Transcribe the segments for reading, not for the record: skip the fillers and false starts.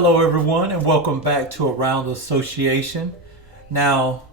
Hello everyone and welcome back to Around the Association. Now,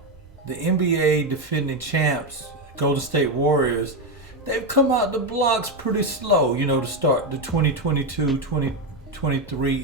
the NBA defending champs, Golden State Warriors, they've come out the blocks pretty slow, to start the 2022-2023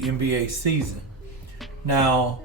NBA season. Now,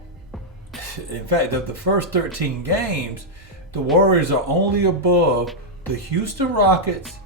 in fact, of the first 13 games, the Warriors are only above the Houston Rockets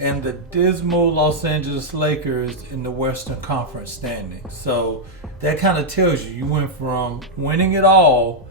and the dismal Los Angeles Lakers in the Western Conference standings. So that kind of tells you went from winning it all,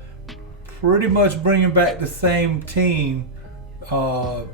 pretty much bringing back the same team. You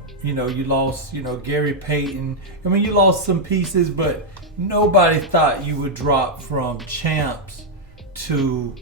lost, Gary Payton. I mean, you lost some pieces, but nobody thought you would drop from champs to,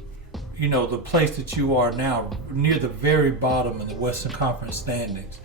the place that you are now, near the very bottom of the Western Conference standings.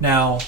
Now,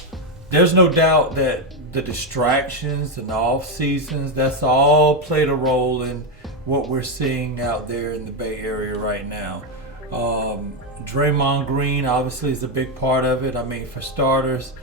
there's no doubt that the distractions and the off seasons, that's all played a role in what we're seeing out there in the Bay Area right now. Draymond Green obviously is a big part of it. I mean, for starters,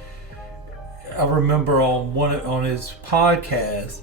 I remember on his podcast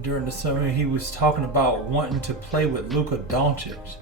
during the summer, he was talking about wanting to play with Luka Doncic,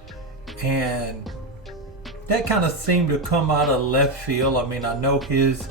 and that kind of seemed to come out of left field. I mean, I know his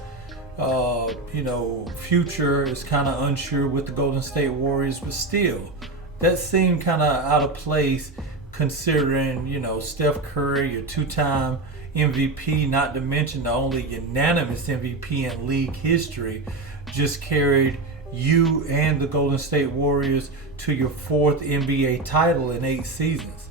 future is kind of unsure with the Golden State Warriors, but still, that seemed kind of out of place considering, Steph Curry, your two-time MVP, not to mention the only unanimous MVP in league history, just carried you and the Golden State Warriors to your fourth NBA title in 8 seasons.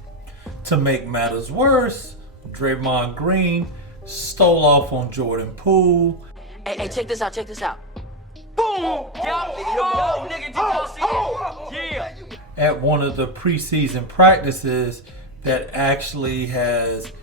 To make matters worse, Draymond Green stole off on Jordan Poole. Hey, check this out. Boom! Yo, nigga, did y'all see it? Yeah. At one of the preseason practices that actually has,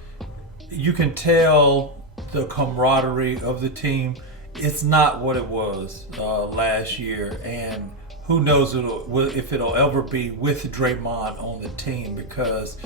you can tell the camaraderie of the team. It's not what it was last year, and who knows if it'll ever be with Draymond on the team, because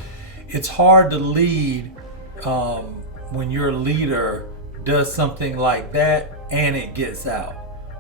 it's hard to lead when your leader does something like that and it gets out.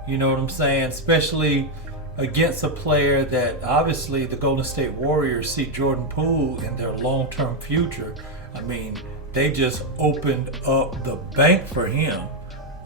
You know what I'm saying? Especially against a player that obviously the Golden State Warriors see Jordan Poole in their long-term future. I mean, they just opened up the bank for him.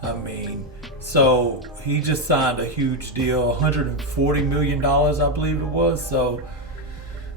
I mean, so he just signed a huge deal, $140 million, I believe it was. So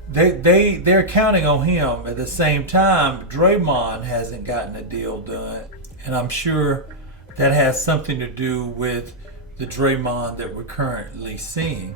they're counting on him. At the same time, Draymond hasn't gotten a deal done, and I'm sure that has something to do with the Draymond that we're currently seeing.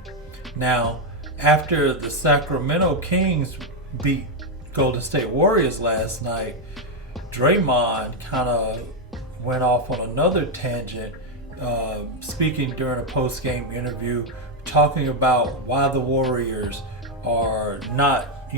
Now, after the Sacramento Kings beat Golden State Warriors last night, Draymond kind of went off on another tangent, speaking during a post-game interview, talking about why the Warriors are not,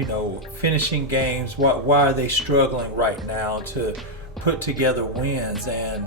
finishing games. Why are they struggling right now to put together wins? And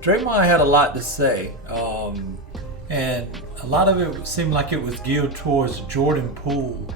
Draymond had a lot to say, and a lot of it seemed like it was geared towards Jordan Poole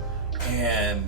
and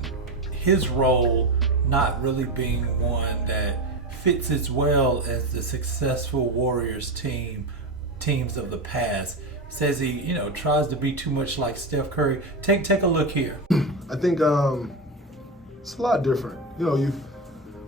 his role not really being one that fits as well as the successful Warriors teams of the past. Says he, tries to be too much like Steph Curry. Take a look here. I think it's a lot different.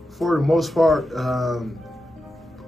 For the most part,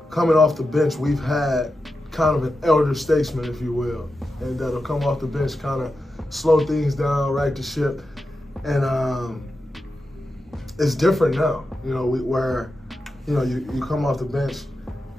coming off the bench, we've had kind of an elder statesman, if you will, and that'll come off the bench, kind of slow things down, right the ship, and it's different now. Where you come off the bench,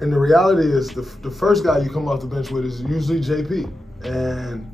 and the reality is the first guy you come off the bench with is usually JP, and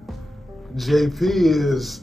JP is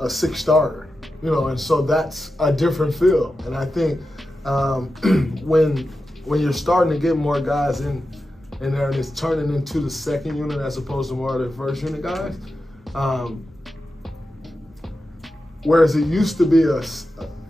a 6 starter, and so that's a different feel. And I think when you're starting to get more guys in there and it's turning into the second unit as opposed to more of the first unit guys, whereas it used to be a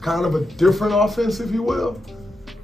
kind of a different offense, if you will,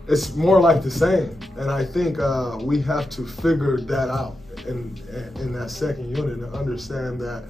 it's more like the same. And I think we have to figure that out in that second unit and understand that,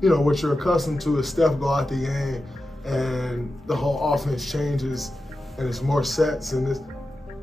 what you're accustomed to is Steph go out the game and the whole offense changes and it's more sets and this.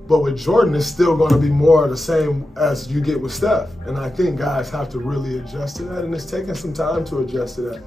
But with Jordan, it's still going to be more of the same as you get with Steph. And I think guys have to really adjust to that, and it's taking some time to adjust to that.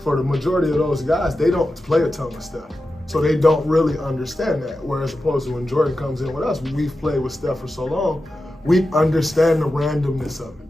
for the majority of those guys, they don't play a ton of stuff. So they don't really understand that. Whereas opposed to when Jordan comes in with us, we've played with Steph for so long, we understand the randomness of it.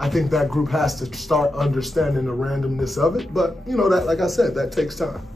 I think that group has to start understanding the randomness of it. But, you know, that, like I said, that takes time.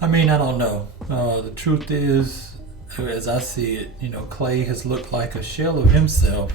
I mean, I don't know. The truth is, as I see it, you know, Klay has looked like a shell of himself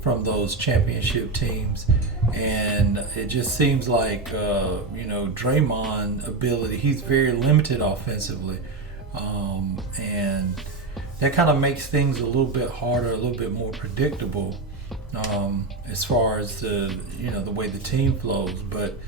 from those championship teams. And it just seems like, you know, Draymond ability, he's very limited offensively. And that kind of makes things a little bit harder, a little bit more predictable as far as the, you know, the way the team flows. But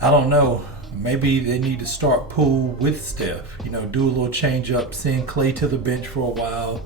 I don't know. Maybe they need to start Poole with Steph. You know, do a little change up, send Klay to the bench for a while.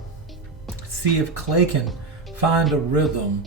See if Klay can find a rhythm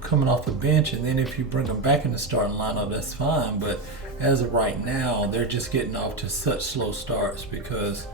coming off the bench, and then if you bring them back in the starting lineup, that's fine. But as of right now, they're just getting off to such slow starts because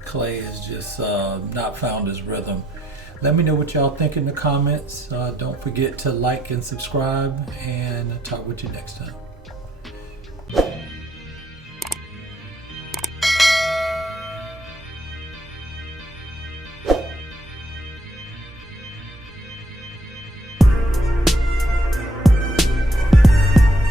Klay has just not found his rhythm. Let me know what y'all think in the comments. Don't forget to like and subscribe, and talk with you next time.